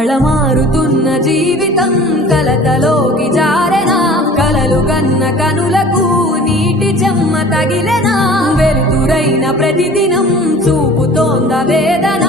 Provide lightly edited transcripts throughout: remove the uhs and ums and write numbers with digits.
కళమారుతున్న జీవితం కలతలోకి జారెనా కలలు కన్న కనులకు నీటి చెమ్మ తగిలెనా వెలుతురైన ప్రతిదినం చూపుతోంద వేదన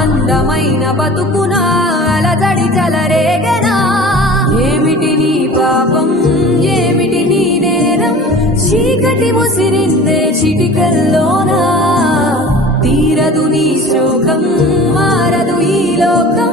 అందమైన బతుకున అలజడి చలరేగనా ఏమిటి నీ పాపం ఏమిటి నీ నేరం చీకటి ముసిరిందే చిటికల్లోనా తీరదు నీ శోకం మారదు ఈ లోకం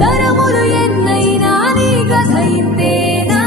తరములు ఎన్నైనా నీ కథ ఇంతేనా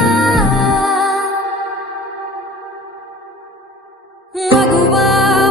మగువా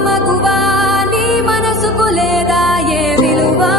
మగువా నీ మనసుకు లేదా ఏ విలువా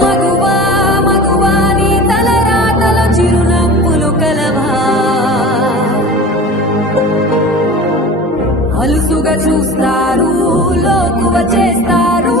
మగువా మగువా నీ తలరాతలో చిరునవ్వులు కలవా అలుసుగా చూస్తారు లోకువ చేస్తారు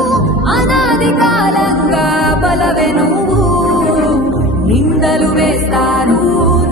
అనాది కాలంగా బలవే నువ్వు నిందలు వేస్తారు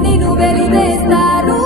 నిన్ను వెలివేస్తారు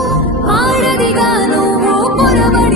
ఆడదిగా నువ్వు పొరబడి